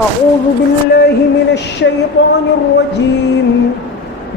أعوذ بالله من الشيطان الرجيم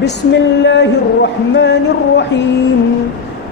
بسم الله الرحمن الرحيم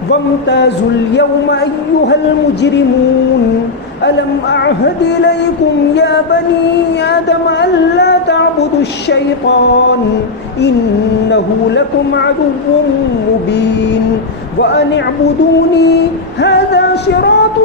وامتازوا اليوم أيها المجرمون ألم أعهد إليكم يا بني آدم ألا تعبدوا الشيطان إنه لكم عدو مبين وأن اعبدوني هذا صراط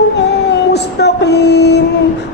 مستقيم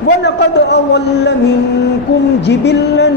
ولقد أضل منكم جبلا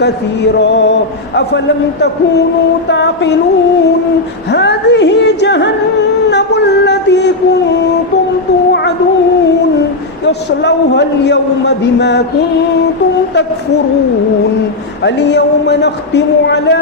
كثيرا أفلم تكونوا تعقلون هذه جهنم التي كنتم توعدون يصلوها اليوم بما كنتم تكفرون اليوم نختم على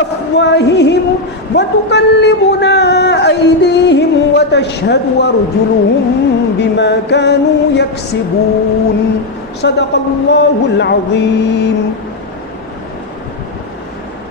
أفواههم وتكلمنا أيديهم وتشهد أرجلهم بما كانوا يكسبون صدق الله العظيم.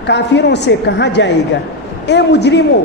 کافروں سے کہا جائے گا اے مجرموں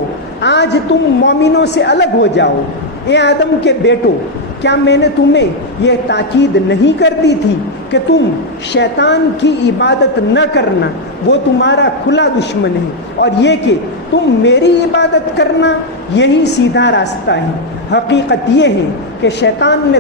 آج تم مومنوں سے الگ ہو جاؤ. اے آدم کے بیٹو کیا میں نے تمہیں یہ تاکید نہیں کر دی تھی کہ تم شیطان کی عبادت نہ کرنا، وہ تمہارا کھلا دشمن ہے، اور یہ کہ تم میری عبادت کرنا یہی سیدھا راستہ ہے. حقیقت یہ ہے کہ شیطان نے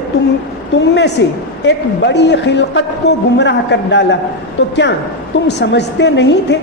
تم میں سے ایک بڑی خلقت کو گمراہ کر ڈالا. تو کیا تم سمجھتے نہیں تھے؟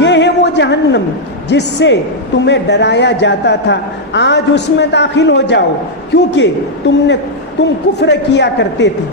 یہ ہے وہ جہنم جس سے تمہیں ڈرایا جاتا تھا، آج اس میں داخل ہو جاؤ کیونکہ تم کفر کیا کرتے تھے.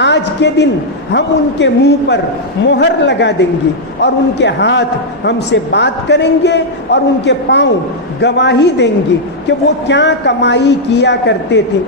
آج کے دن ہم ان کے منہ پر مہر لگا دیں گے اور ان کے ہاتھ ہم سے بات کریں گے اور ان کے پاؤں گواہی دیں گے کہ وہ کیا کمائی کیا کرتے تھے.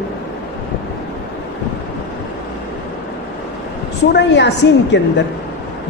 سورہ یاسین کے اندر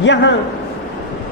یہاں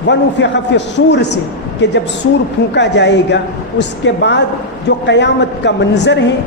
وَنُفِخَ فِي الصُّورِ سے کہ جب سور پھونکا جائے گا اس کے بعد جو قیامت کا منظر ہے،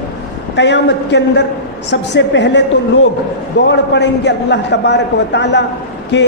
قیامت کے اندر سب سے پہلے تو لوگ دوڑ پڑیں گے اللہ تبارک و تعالیٰ کے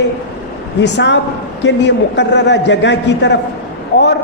حساب کے لیے مقررہ جگہ کی طرف اور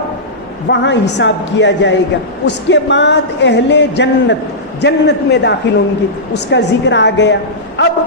وہاں حساب کیا جائے گا. اس کے بعد اہل جنت میں داخل ہوں گے، اس کا ذکر آ گیا. اب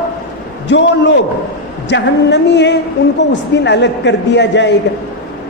جو لوگ جہنمی ہیں ان کو اس دن الگ کر دیا جائے گا.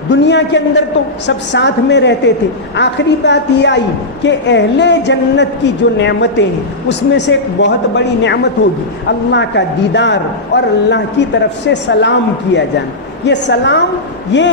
دنیا کے اندر تو سب ساتھ میں رہتے تھے. آخری بات یہ آئی کہ اہل جنت کی جو نعمتیں ہیں اس میں سے ایک بہت بڑی نعمت ہوگی اللہ کا دیدار اور اللہ کی طرف سے سلام کیا جانا. یہ سلام یہ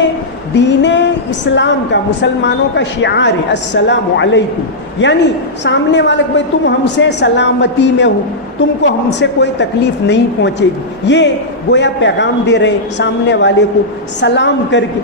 دین اسلام کا، مسلمانوں کا شعار ہے، السلام علیکم، یعنی سامنے والے کو تم ہم سے سلامتی میں ہو، تم کو ہم سے کوئی تکلیف نہیں پہنچے گی. یہ گویا پیغام دے رہے ہیں سامنے والے کو سلام کر کے.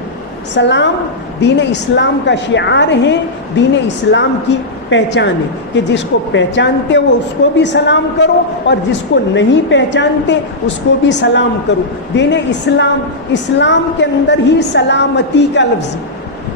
سلام دین اسلام کا شعار ہے، دین اسلام کی پہچان ہے کہ جس کو پہچانتے ہو اس کو بھی سلام کرو اور جس کو نہیں پہچانتے اس کو بھی سلام کرو. دین اسلام کے اندر ہی سلامتی کا لفظ،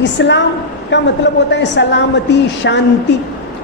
اسلام کا مطلب ہوتا ہے سلامتی، شانتی،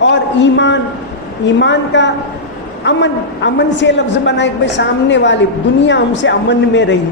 اور ایمان کا امن سے لفظ بنائے کہ سامنے والے دنیا ہم سے امن میں رہی.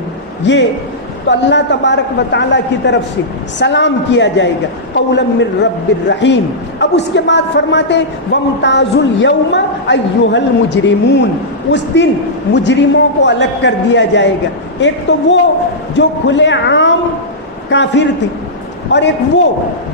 یہ تو اللہ تبارک و تعالیٰ کی طرف سے سلام کیا جائے گا قولا من رب الرحیم. اب اس کے بعد فرماتے ہیں وامتازوا اليوم ایھا المجرمون، اس دن مجرموں کو الگ کر دیا جائے گا. ایک تو وہ جو کھلے عام کافر تھے اور ایک وہ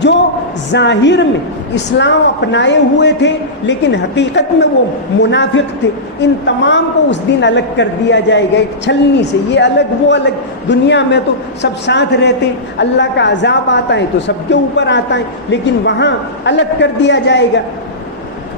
جو ظاہر میں اسلام اپنائے ہوئے تھے لیکن حقیقت میں وہ منافق تھے. ان تمام کو اس دن الگ کر دیا جائے گا ایک چھلنی سے. یہ الگ وہ الگ. دنیا میں تو سب ساتھ رہتے ہیں، اللہ کا عذاب آتا ہے تو سب کے اوپر آتا ہے، لیکن وہاں الگ کر دیا جائے گا.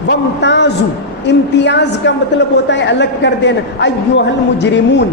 وامتازوا، امتیاز کا مطلب ہوتا ہے الگ کر دینا. ایھا المجرمون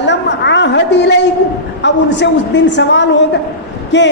الم عہد الیکم، اب ان سے اس دن سوال ہوگا کہ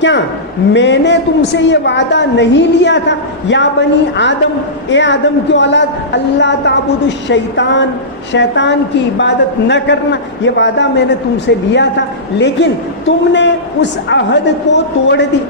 کیا میں نے تم سے یہ وعدہ نہیں لیا تھا یا بنی آدم، اے آدم کی اولاد، اللہ تعبد الشیطان، شیطان کی عبادت نہ کرنا، یہ وعدہ میں نے تم سے لیا تھا لیکن تم نے اس عہد کو توڑ دی،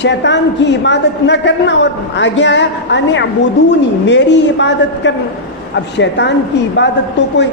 شیطان کی عبادت نہ کرنا. اور آگے آیا ان اعبدونی، میری عبادت کرنا. اب شیطان کی عبادت تو کوئی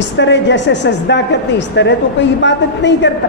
اس طرح جیسے سجدہ کرتے اس طرح تو کوئی عبادت نہیں کرتا.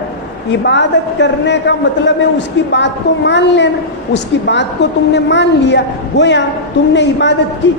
عبادت کرنے کا مطلب ہے اس کی بات کو مان لینا. اس کی بات کو تم نے مان لیا، گویا تم نے عبادت کی.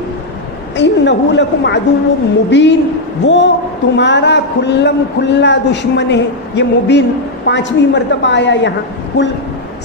انہ لکم عدو مبین، وہ تمہارا کھلم کھلا دشمن ہے. یہ مبین 5ویں مرتبہ آیا یہاں، کل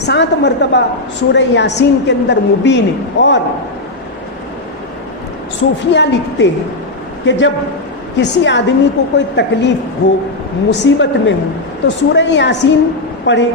7 مرتبہ سورہ یاسین کے اندر مبین ہے. اور صوفیہ لکھتے ہیں کہ جب کسی آدمی کو کوئی تکلیف ہو، مصیبت میں ہو، تو سورہ یاسین پڑھے،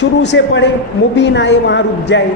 شروع سے پڑھے، مبین آئے وہاں رک جائے،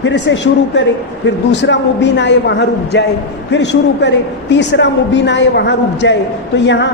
پھر سے شروع کرے، پھر دوسرا مبین آئے وہاں رک جائے، پھر شروع کرے، تیسرا مبین آئے وہاں رک جائے. تو یہاں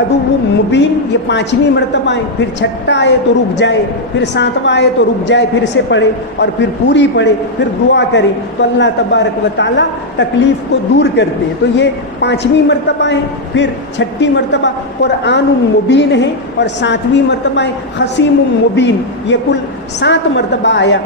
عدو مبین یہ 5ویں مرتبہ ہے، پھر 6 آئے تو رک جائے، پھر 7واں آئے تو رک جائے، پھر سے پڑھے اور پھر پوری پڑھے، پھر دعا کرے تو اللہ تبارک و تعالیٰ تکلیف کو دور کرتے ہیں. تو یہ 5ویں مرتبہ ہے. پھر 6ٹھی مرتبہ قرآن مبین ہے، اور 7ویں مرتبہ ہے خصیم مبین. یہ کل 7 مرتبہ آیا.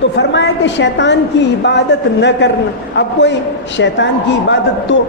تو فرمایا کہ شیطان کی عبادت نہ کرنا. اب کوئی شیطان کی عبادت تو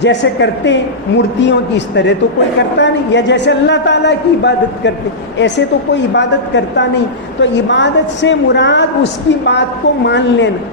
جیسے کرتے ہیں مورتیوں کی، اس طرح تو کوئی کرتا نہیں، یا جیسے اللہ تعالیٰ کی عبادت کرتے ایسے تو کوئی عبادت کرتا نہیں. تو عبادت سے مراد اس کی بات کو مان لینا،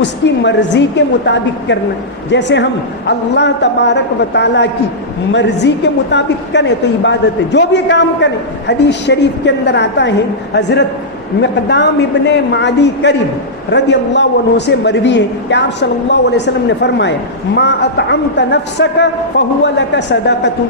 اس کی مرضی کے مطابق کرنا. جیسے ہم اللہ تبارک و تعالیٰ کی مرضی کے مطابق کریں تو عبادت ہے. جو بھی کام کریں، حدیث شریف کے اندر آتا ہے، حضرت مقدام ابن معدی کرب رضی اللہ عنہ سے مروی ہے کہ آپ صلی اللہ علیہ وسلم نے فرمایا ما اطعمت نفسک فہو لک صدقۃ،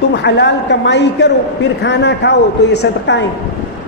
تم حلال کمائی کرو پھر کھانا کھاؤ تو یہ صدقہ ہے.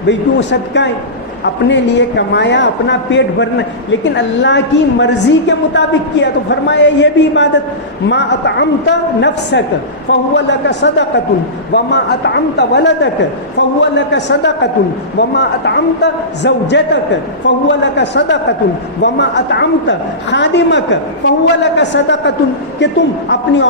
بھئی کیوں صدقہ ہے؟ اپنے لیے کمایا، اپنا پیٹ بھرنا، لیکن اللہ کی مرضی کے مطابق کیا تو فرمایا یہ بھی عبادت. ما اطعمت نفسک فہو لک صدقۃ وما اطعمت ولدک فہو لک صدقۃ وما اطعمت زوجتک فہو لک صدقۃ وما اطعمت خادمک فہو لک صدقۃ، کہ تم اپنی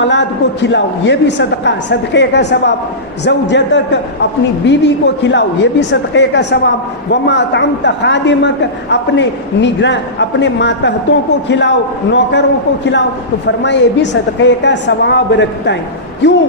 اولاد کو کھلاؤ یہ بھی صدقہ، صدقے کا ثواب. زوجتک، اپنی بیوی کو کھلاؤ یہ بھی صدقے کا ثواب. وما اطعمت خادمک، اپنے نگراں، اپنے ماتحتوں کو کھلاؤ، نوکروں کو کھلاؤ. تو فرمایا یہ بھی صدقے کا ثواب رکھتا ہے. کیوں؟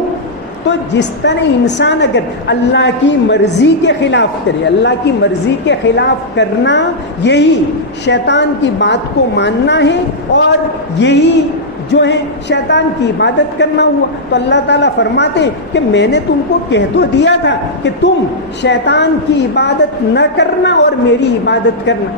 تو جس طرح انسان اگر اللہ کی مرضی کے خلاف کرے، اللہ کی مرضی کے خلاف کرنا یہی شیطان کی بات کو ماننا ہے، اور یہی جو ہے شیطان کی عبادت کرنا ہوا. تو اللہ تعالیٰ فرماتے ہیں کہ میں نے تم کو کہہ تو دیا تھا کہ تم شیطان کی عبادت نہ کرنا اور میری عبادت کرنا.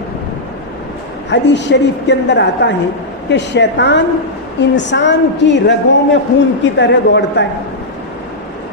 حدیث شریف کے اندر آتا ہے کہ شیطان انسان کی رگوں میں خون کی طرح دوڑتا ہے.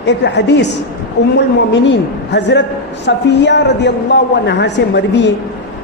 ایک حدیث ام المومنین حضرت صفیہ رضی اللہ عنہا سے مروی ہے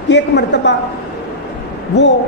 کہ ایک مرتبہ وہ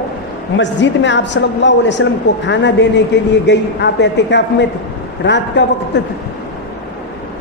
مسجد میں آپ صلی اللہ علیہ وسلم کو کھانا دینے کے لیے گئی. آپ اعتکاف میں تھے، رات کا وقت تھا.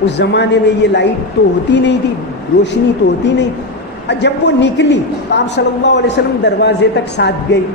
اس زمانے میں یہ لائٹ تو ہوتی نہیں تھی، روشنی تو ہوتی نہیں تھی. جب وہ نکلی تو آپ صلی اللہ علیہ وسلم دروازے تک ساتھ گئی.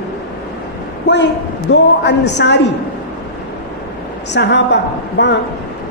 کوئی 2 انصاری صحابہ وہاں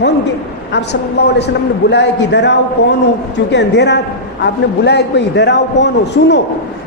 ہوں گے. آپ صلی اللہ علیہ وسلم نے بلایا کہ ادھر آؤ، کون ہو؟ چونکہ اندھیرا تھا. آپ نے بلایا کہ بھائی ادھر آؤ، کون ہو؟ سنو،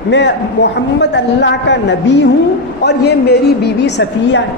میں محمد اللہ کا نبی ہوں اور یہ میری بیوی صفیہ ہے.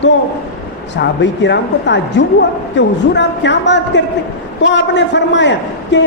تو صحابہ کرام کو تعجب ہوا کہ حضور آپ کیا بات کرتے؟ تو آپ نے فرمایا کہ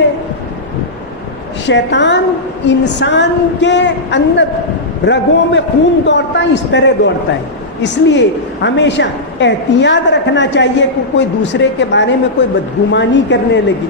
شیطان انسان کے اندر رگوں میں خون دوڑتا ہے، اس طرح دوڑتا ہے. اس لیے ہمیشہ احتیاط رکھنا چاہیے کہ کوئی دوسرے کے بارے میں کوئی بدگمانی کرنے لگی.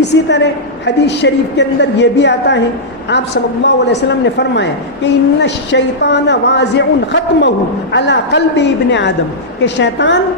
اسی طرح حدیث شریف کے اندر یہ بھی آتا ہے، آپ صلی اللہ علیہ وسلم نے فرمایا کہ ان الشیطان واضع ختمہ علی قلب ابن آدم، کہ شیطان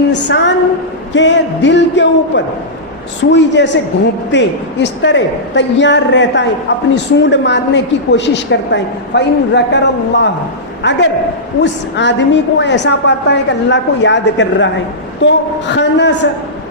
انسان کے دل کے اوپر سوئی جیسے گھونپتے اس طرح تیار رہتا ہے، اپنی سونڈ مارنے کی کوشش کرتا ہے. فَإِن ذَكَرَ اللَّهَ، اگر اس آدمی کو ایسا پاتا ہے کہ اللہ کو یاد کر رہا ہے تو خنس،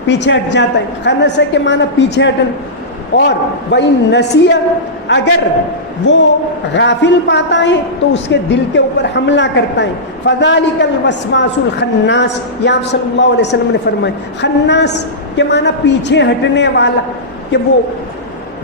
پیچھے ہٹ جاتا ہے. خنس کے معنی پیچھے ہٹن. اور وَإِن نَسِيَ، اگر وہ غافل پاتا ہے تو اس کے دل کے اوپر حملہ کرتا ہے. فَذَلِكَ الْوَسْوَاسُ الْخَنَّاسُ، یہ آپ صلی اللہ علیہ وسلم نے فرمایا. خناس کے معنی پیچھے ہٹنے والا، کہ وہ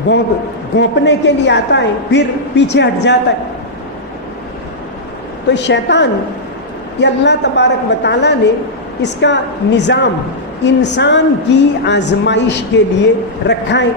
گھونپنے کے لیے آتا ہے پھر پیچھے ہٹ جاتا ہے. تو شیطان یہ اللہ تبارک و تعالیٰ نے اس کا نظام انسان کی آزمائش کے لیے رکھا ہے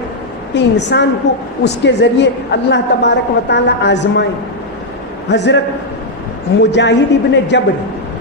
کہ انسان کو اس کے ذریعے اللہ تبارک و تعالیٰ آزمائے. حضرت مجاہد ابن جبر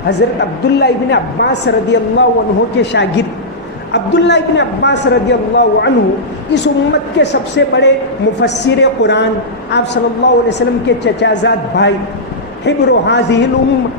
حضرت عبداللہ ابن عباس رضی اللہ عنہ کے شاگرد. عبداللہ ابن عباس رضی اللہ عنہ اس امت کے سب سے بڑے مفسر قرآن، آپ صلی اللہ علیہ وسلم کے چچا زاد بھائی، حبر هذه الامہ،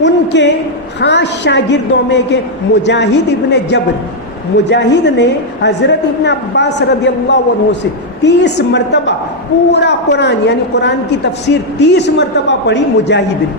ان کے خاص شاگردوں میں کہ مجاہد ابن جبر. مجاہد نے حضرت ابن عباس رضی اللہ عنہ سے 30 مرتبہ پورا قرآن یعنی قرآن کی تفسیر 30 مرتبہ پڑھی مجاہد نے.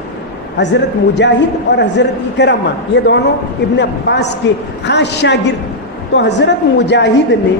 حضرت مجاہد اور حضرت اکرمہ یہ دونوں ابن عباس کے خاص شاگرد. تو حضرت مجاہد نے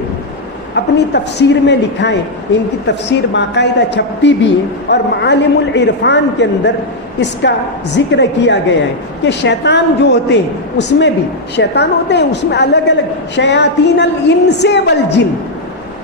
اپنی تفسیر میں لکھا ہے، ان کی تفسیر باقاعدہ چھپتی بھی ہے، اور معالم العرفان کے اندر اس کا ذکر کیا گیا ہے کہ شیطان جو ہوتے ہیں اس میں بھی شیطان ہوتے ہیں، اس میں الگ الگ شیاطین الانس والجن،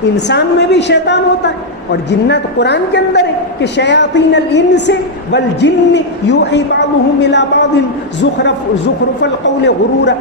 انسان میں بھی شیطان ہوتا ہے اور جنات قرآن کے اندر ہے کہ شیاطین الانس والجن یوحی بعضهم الی بعض زخرف القول غرورا.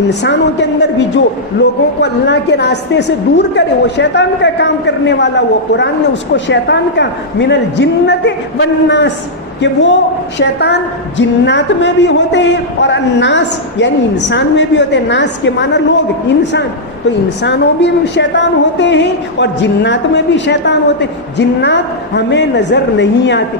انسانوں کے اندر بھی جو لوگوں کو اللہ کے راستے سے دور کرے وہ شیطان کا کام کرنے والا، وہ قرآن نے اس کو شیطان کا من الجنت والناس کہ وہ شیطان جنات میں بھی ہوتے ہیں اور الناس یعنی انسان میں بھی ہوتے ہیں. ناس کے معنی لوگ، انسان، تو انسانوں بھی شیطان ہوتے ہیں اور جنات میں بھی شیطان ہوتے ہیں. جنات ہمیں نظر نہیں آتے.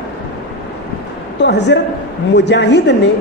تو حضرت مجاہد نے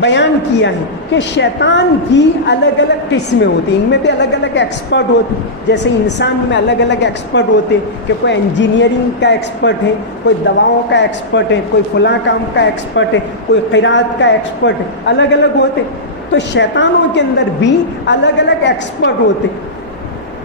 بیان کیا ہے کہ شیطان کی الگ الگ قسمیں ہوتی ہیں، ان میں بھی الگ الگ ایکسپرٹ ہوتے ہیں. جیسے انسان میں الگ الگ ایکسپرٹ ہوتے ہیں کہ کوئی انجینئرنگ کا ایکسپرٹ ہے، کوئی دواؤں کا ایکسپرٹ ہے، کوئی فلاں کام کا ایکسپرٹ ہے، کوئی قرات کا ایکسپرٹ ہے، الگ الگ ہوتے. تو شیطانوں کے اندر بھی الگ الگ ایکسپرٹ ہوتے.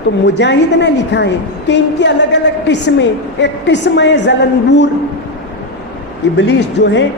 تو مجاہد نے لکھا ہے کہ ان کی الگ الگ قسمیں. ایک قسم ہے زلنبور، ابلیس جو ہے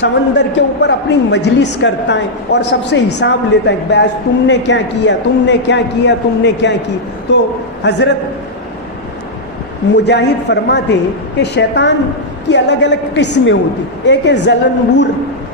سمندر کے اوپر اپنی مجلس کرتا ہے اور سب سے حساب لیتا ہے کہ آج تم نے کیا کیا، تم نے کیا کیا، تم نے کیا کی. تو حضرت مجاہد فرماتے ہیں کہ شیطان کی الگ الگ قسمیں ہوتی. ایک ہے زلنبور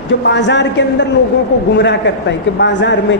جو بازار کے اندر لوگوں کو گمراہ کرتا ہے کہ بازار میں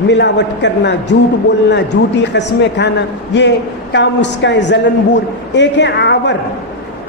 ملاوٹ کرنا، جھوٹ بولنا، جھوٹی قسمیں کھانا، یہ کام اس کا ہے زلنبور. ایک ہے آور.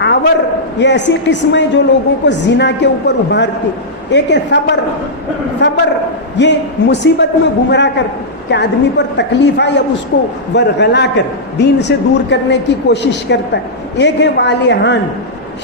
آور یہ ایسی قسم ہے جو لوگوں کو زنا کے اوپر ابھارتی. ایک ہے صبر. صبر یہ مصیبت میں گمراہ کر کہ آدمی پر تکلیف آئی اب اس کو ورغلا کر دین سے دور کرنے کی کوشش کرتا ہے. ایک ہے والیہان.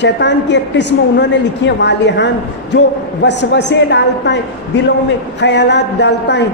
شیطان کی ایک قسم انہوں نے لکھی ہے والیہان جو وسوسے ڈالتا ہے، دلوں میں خیالات ڈالتا ہے.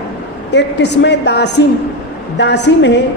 ایک قسم ہے داسم. داسم ہے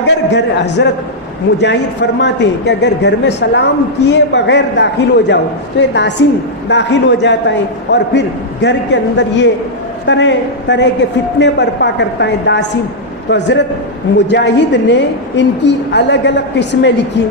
اگر گھر، حضرت مجاہد فرماتے ہیں کہ اگر گھر میں سلام کیے بغیر داخل ہو جاؤ تو یہ داسم داخل ہو جاتا ہے اور پھر گھر کے اندر یہ طرح طرح کے فتنے برپا کرتا ہے داسم. تو حضرت مجاہد نے ان کی الگ الگ قسمیں لکھی.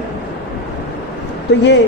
تو یہ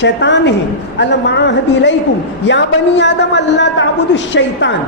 شیطان ہے. الم اعہد الیکم یا بنی آدم اللہ تعبدوا الشیطان.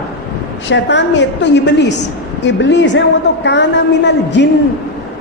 شیطان میں ایک تو ابلیس. ابلیس ہے وہ تو کان من الجن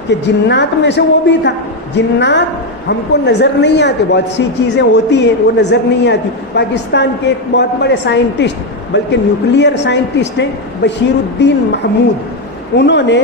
کہ جنات میں سے وہ بھی تھا. جنات ہم کو نظر نہیں آتے، بہت سی چیزیں ہوتی ہیں وہ نظر نہیں آتی. پاکستان کے ایک بہت بڑے سائنٹسٹ بلکہ نیوکلیئر سائنٹسٹ ہیں بشیر الدین محمود، انہوں نے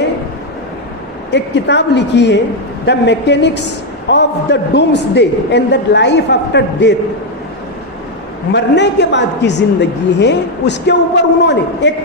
ایک کتاب لکھی ہے the mechanics of the doomsday and the life after death. مرنے کے بعد کی زندگی ہے اس کے اوپر انہوں نے ایک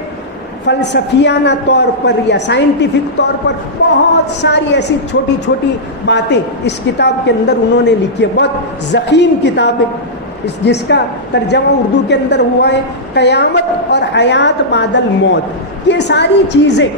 فلسفیانہ طور پر یا سائنٹیفک طور پر بہت ساری ایسی چھوٹی چھوٹی باتیں اس کتاب کے اندر انہوں نے لکھی ہے. بہت ضخیم کتاب ہے جس کا ترجمہ اردو کے اندر ہوا ہے قیامت اور حیات بعد الموت. یہ ساری چیزیں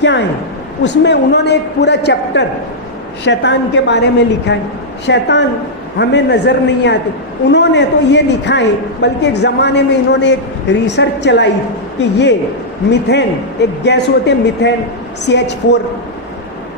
کیا ہیں؟ اس میں انہوں نے ایک پورا چیپٹر شیطان کے بارے میں لکھا ہے. شیطان ہمیں نظر نہیں آتے. انہوں نے تو یہ لکھا ہے بلکہ ایک زمانے میں انہوں نے ایک ریسرچ چلائی کہ یہ میتھین ایک گیس ہوتے ہیں میتھین CH4.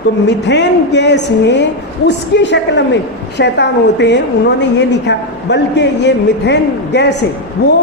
تو میتھین گیس ہے اس کی شکل میں شیطان ہوتے ہیں. انہوں نے یہ لکھا بلکہ یہ میتھین گیس ہے وہ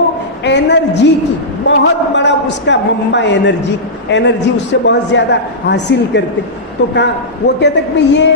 انرجی کی بہت بڑا اس کا منبع انرجی اس سے بہت زیادہ حاصل کرتے. تو کہا وہ کہتے کہ یہ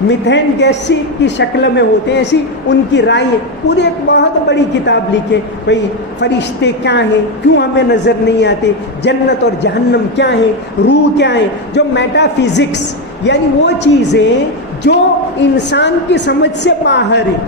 میتھین گیس کی شکل میں ہوتے ہیں، ایسی ان کی رائے ہے. پوری ایک بہت بڑی کتاب لکھے بھئی فرشتے کیا ہیں، کیوں ہمیں نظر نہیں آتے، جنت اور جہنم کیا ہیں، روح کیا ہے، جو میٹا فزکس یعنی وہ چیزیں جو انسان کی سمجھ سے باہر ہے.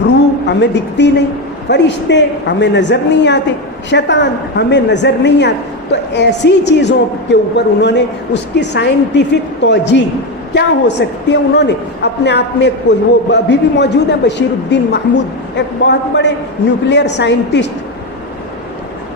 روح ہمیں دکھتی نہیں، فرشتے ہمیں نظر نہیں آتے، شیطان ہمیں نظر نہیں آتا. تو ایسی چیزوں کے اوپر انہوں نے اس کی سائنٹیفک توجیہ کیا ہو سکتی ہے، انہوں نے اپنے آپ میں کوئی، وہ ابھی بھی موجود ہے بشیر الدین محمود، ایک بہت بڑے نیوکلیئر سائنٹسٹ.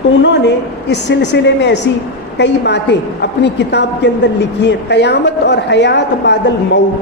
تو انہوں نے اس سلسلے میں ایسی کئی باتیں اپنی کتاب کے اندر لکھی ہیں، قیامت اور حیات بعد الموت.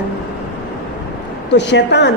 تو شیطان،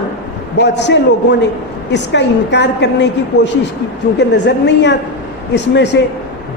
بہت سے لوگوں نے اس کا انکار کرنے کی کوشش کی کیونکہ نظر نہیں آتا. اس میں سے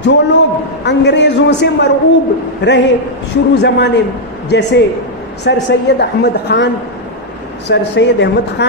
جو لوگ انگریزوں سے مرعوب رہے شروع زمانے میں، جیسے سر سید احمد خان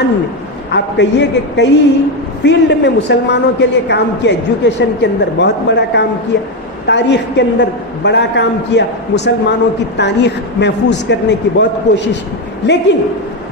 نے، آپ کہیے کہ کئی فیلڈ میں مسلمانوں کے لیے کام کیا، ایجوکیشن کے اندر بہت بڑا کام کیا، تاریخ کے اندر بڑا کام کیا، مسلمانوں کی تاریخ محفوظ کرنے کی بہت کوشش کی. لیکن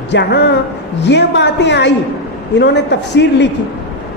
جہاں یہ باتیں آئی، انہوں نے تفسیر لکھی،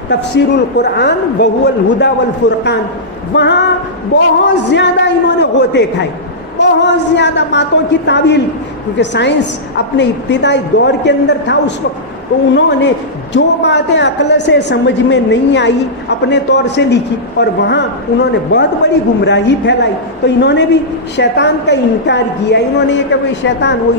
تفسیر القرآن وہو الہدی والفرقان، وہاں بہت زیادہ انہوں نے غوطے کھائے، بہت زیادہ باتوں کی تعویل، کیونکہ سائنس اپنے ابتدائی دور کے اندر تھا اس وقت. تو انہوں نے جو باتیں عقل سے سمجھ میں نہیں آئی اپنے طور سے لکھی، اور وہاں انہوں نے بہت بڑی گمراہی پھیلائی. تو انہوں نے بھی شیطان کا انکار کیا. انہوں نے یہ کہ بھئی شیطان وہ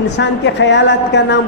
انسان کے خیالات کا نام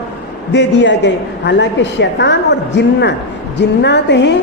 دے دیا گیا، حالانکہ شیطان اور جنات ہیں.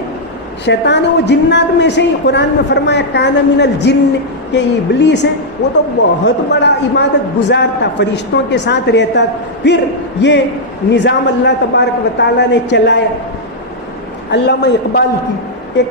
شیطان وہ جنات میں سے ہی، قرآن میں فرمایا کان من الجن، کہ ابلیس ہے وہ تو بہت بڑا عبادت گزار تھا، فرشتوں کے ساتھ رہتا. پھر یہ نظام اللہ تبارک و تعالیٰ نے چلایا. علامہ اقبال کی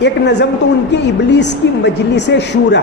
ایک نظم تو ان کی ابلیس کی مجلس شورا،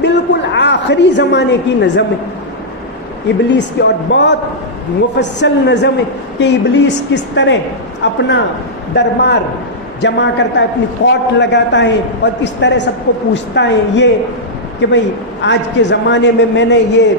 بالکل آخری زمانے کی نظم ہے ابلیس کی، اور بہت مفصل نظم ہے کہ ابلیس کس طرح اپنا دربار جمع کرتا ہے، اپنی کوٹ لگاتا ہے اور کس طرح سب کو پوچھتا ہے یہ کہ بھئی آج کے زمانے میں میں نے یہ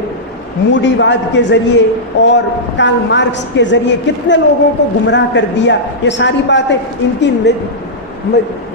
موڈی واد کے ذریعے اور کارل مارکس کے ذریعے کتنے لوگوں کو گمراہ کر دیا. یہ ساری باتیں ان کی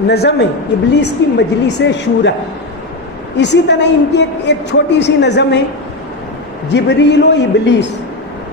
نظم ہے، ابلیس کی مجلس شورا. اسی طرح ان کی ایک چھوٹی سی نظم ہے جبریل و ابلیس،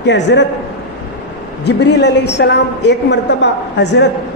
کہ حضرت جبریل علیہ السلام ایک مرتبہ حضرت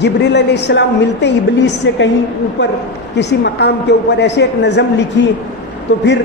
جبریل علیہ السلام ملتے ابلیس سے کہیں اوپر کسی مقام کے اوپر، ایسے ایک نظم لکھی. تو پھر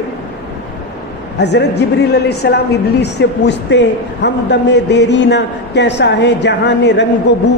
حضرت جبریل علیہ السلام ابلیس سے پوچھتے ہیں ہم دم دیرینا کیسا ہے جہان رنگ و بو،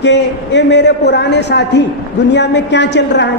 کہ اے میرے پرانے ساتھی دنیا میں کیا چل رہا ہے.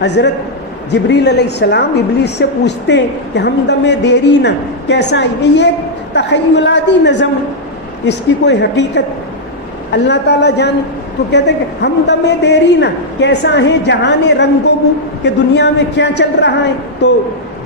حضرت جبریل علیہ السلام ابلیس سے پوچھتے ہیں کہ ہم دم دیرینا کیسا ہے. یہ ایک تخیلاتی نظم، اس کی کوئی حقیقت اللہ تعالیٰ جانے. تو کہتے ہیں کہ ہم دم دیرینا کیسا ہے جہان رنگ و بو، کہ دنیا میں کیا چل رہا ہے. تو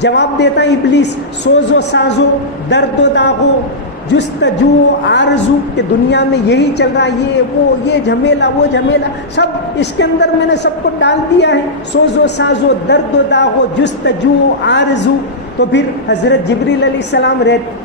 جواب دیتا ہے ابلیس سوز و سازو درد و داغو جستجو آرزو، کہ دنیا میں یہی چل رہا ہے، یہ وہ یہ جھمیلا وہ جھمیلا سب اس کے اندر میں نے سب کو ڈال دیا ہے. سوز و سازو درد و داغو جستجو آرزو. تو پھر حضرت جبریل علیہ السلام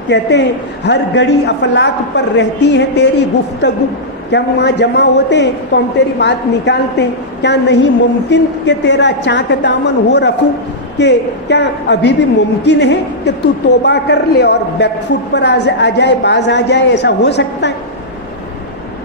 کہتے ہیں ہر گھڑی افلاک پر رہتی ہے تیری گفتگو، کیا ہم وہاں جمع ہوتے ہیں تو ہم تیری بات نکالتے ہیں. کیا نہیں ممکن کہ تیرا چاک دامن ہو رفو، کہ کیا ابھی بھی ممکن ہے کہ تو توبہ کر لے اور بیک فٹ پر آ جائے، باز آ جائے، ایسا ہو سکتا ہے.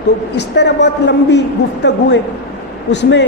تو اس طرح بہت لمبی گفتگو ہے. اس میں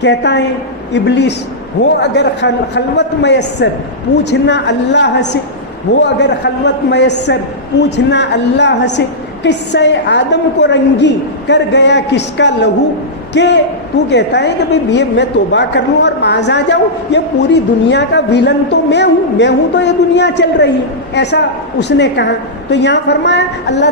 کہتا ہے ابلیس ہو اگر خلوت میسر پوچھنا اللہ سے، وہ اگر خلوت میسر پوچھنا اللہ سے، قصہ آدم کو رنگی کر گیا کس کا لہو، کہ تو کہتا ہے کہ بھئی یہ میں توبہ کر لوں اور باز آ جاؤں، یہ پوری دنیا کا ویلن تو میں ہوں تو یہ دنیا چل رہی، ایسا اس نے کہا. تو یہاں فرمایا اللہ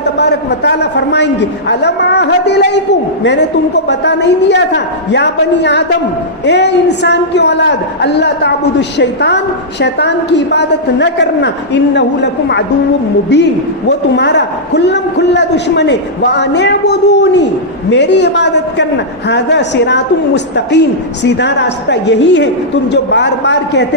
تبارک و تعالیٰ فرمائیں گے الم عہد الیکم، میں نے تم کو بتا نہیں دیا تھا یا بنی آدم، اے انسان کی اولاد، اللہ تعبد الشیطان، شیطان کی عبادت نہ کرنا، انہ لکم عدو مبین، وہ تمہارا کھلم کھلا دشمن ہے، وان اعبدونی، میری عبادت کرنا، ھذا صراط مستقیم، سیدھا راستہ یہی ہے. تم جو بار بار کہتے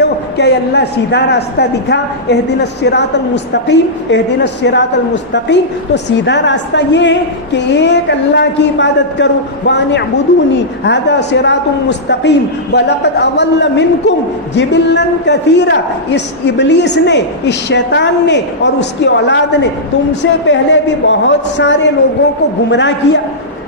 ہو کہ اے اللہ سیدھا راستہ دکھا، اہدنا الصراط المستقیم، اہدنا الصراط المستقیم، تو سیدھا راستہ یہ ہے کہ ایک اللہ کی عبادت کرو، وان اعبدونی ھذا صراط مستقیم. ولقد اضل منکم جبلا کثیرا، اس ابلیس نے، اس شیطان نے اور اس کی اولاد نے تم سے پہلے بھی بہت سارے لوگوں کو گمراہ کیا.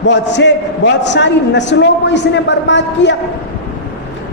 بہت ساری نسلوں کو اس نے برباد کیا.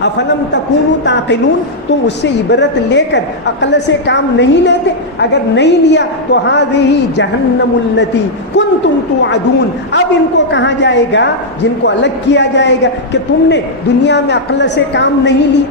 افلم تکونوا تعقلون، تم اس سے عبرت لے کر عقل سے کام نہیں لیتے؟ اگر نہیں لیا تو ہذہ جہنم التی کنتم توعدون. اب ان کو کہا جائے گا، جن کو الگ کیا جائے گا کہ تم نے دنیا میں عقل سے کام نہیں لی،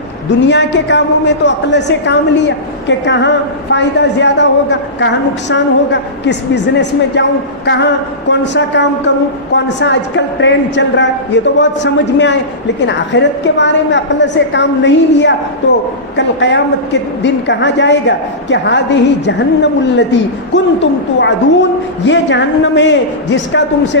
دنیا کے کاموں میں تو عقل سے کام لیا کہ کہاں فائدہ زیادہ ہوگا، کہاں نقصان ہوگا، کس بزنس میں جاؤں، کہاں کون سا کام کروں، کون سا آج کل ٹرینڈ چل رہا ہے، یہ تو بہت سمجھ میں آئے. لیکن آخرت کے بارے میں عقل سے کام نہیں لیا تو کل قیامت کے دن کہا جائے گا کہ ہذہ جہنم التی کنتم توعدون، یہ جہنم ہے جس کا تم سے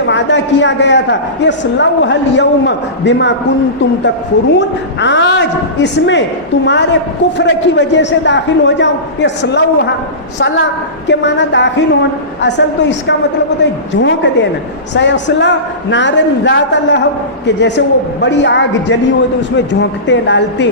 وعدہ کیا گیا تھا. اصلوها اليوم بما کنتم تکفرون، آج اس میں تمہارے کفر کی وجہ سے داخل ہو جاؤ. اصلوها، صلا کے معنی داخل ہونا، اصل تو اس کا مطلب ہوتا ہے جھونک دینا. سیصلا نارن ذات لہب، کہ جیسے وہ بڑی آگ جلی ہوئی تو اس میں جھونکتے ڈالتے،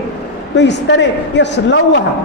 تو اس طرح اصلوها،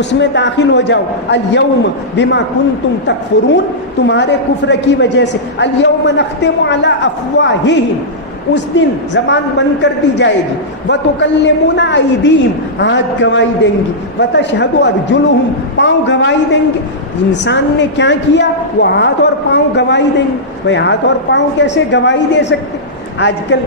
اس میں داخل ہو جاؤ. الیوم بما کنتم تکفرون، تمہارے کفر کی وجہ سے. الیوم نختم علی افواہہم، اس دن زبان بند کر دی جائے گی. وَتُكَلِّمُنَا أَيْدِيهِمْ، ہاتھ گواہی دیں گی. وَتَشْهَدُ أَرْجُلُهُمْ، پاؤں گواہی دیں گے. انسان نے کیا کیا، وہ ہاتھ اور پاؤں گواہی دیں گے. بھائی ہاتھ اور پاؤں کیسے گواہی دے سکتے؟ آج کل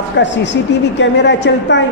آپ کا CCTV کیمرہ چلتا ہے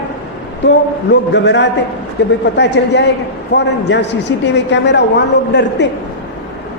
تو لوگ گھبراتے کہ بھائی پتہ چل جائے گا، فوراً جہاں CCTV کیمرہ وہاں لوگ ڈرتے.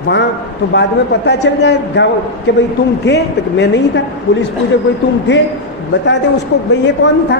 وہاں تو بعد میں پتہ چل جائے کہ بھئی تم تھے، تو میں نہیں تھا. پولیس پوچھے بھئی تم تھے، بتا دیں اس کو بھئی یہ کون تھا.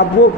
اب وہ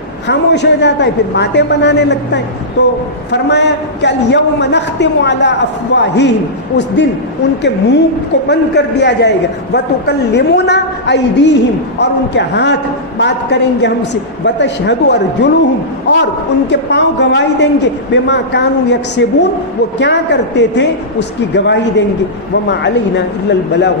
خاموش ہو جاتا ہے، پھر باتیں بنانے لگتا ہے. تو فرمایا کہ الیوم نختم علی افواہہم، اس دن ان کے منہ کو بند کر دیا جائے گا. وتکلمنا ایدیہم، اور ان کے ہاتھ بات کریں گے ہم سے. وتشہد ارجلہم، اور ان کے پاؤں گواہی دیں گے. بما کانوا یکسبون، وہ کیا کرتے تھے اس کی گواہی دیں گے. وما علینا الا البلاغ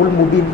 المبین.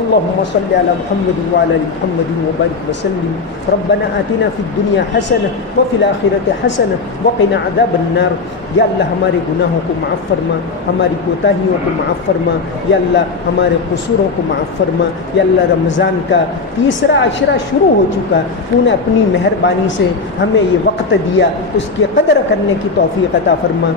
اللهم صل على محمد وعلى ال محمد وبارك وسلم. ربنا آتنا في الدنيا حسنة وفي الآخرة حسنة وقنا عذاب النار. یا اللہ ہمارے گناہوں کو معاف فرما، ہماری کوتاہیوں کو معاف فرما. یا اللہ ہمارے قصوروں کو معاف فرما. یا اللہ رمضان کا تیسرا عشرہ شروع ہو چکا، تو نے اپنی مہربانی سے ہمیں یہ وقت دیا، اس کی قدر کرنے کی توفیق عطا فرما،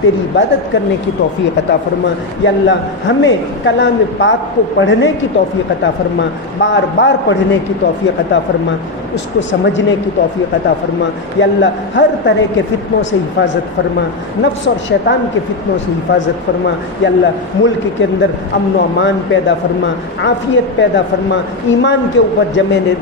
تیری عبادت کرنے کی توفیق عطا فرما. یا اللہ ہمیں کلام پاک کو پڑھنے کی توفیق عطا فرما، بار بار پڑھنے کی توفیق عطا فرما، اس کو سمجھنے کی توفیق عطا فرما. یا اللہ ہر طرح کے فتنوں سے حفاظت فرما، نفس اور شیطان کے فتنوں سے حفاظت فرما. یا اللہ ملک کے اندر امن و امان پیدا فرما، عافیت پیدا فرما، ایمان کے اوپر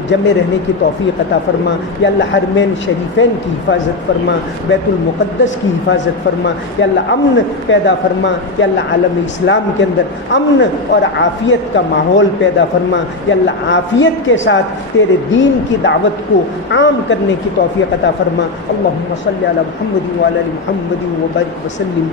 جمے رہنے کی توفیق عطا فرما. یا اللہ حرمین شریفین کی حفاظت فرما، بیت المقدس کی حفاظت فرما. یا اللہ امن پیدا فرما. یا اللہ عالم اسلام کے اندر امن اور عافیت کا ماحول پیدا فرما. یا اللہ عافیت کے ساتھ تیرے دین کی دعوت کو عام کرنے کی توفیق عطا فرما. اللہم صلی علی محمد وعلی ال محمد وبارک وسلم.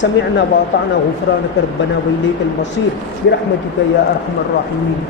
سمعنا واطعنا غفرانک ربنا وإلیک المصیر برحمتک یا ارحم الراحمین.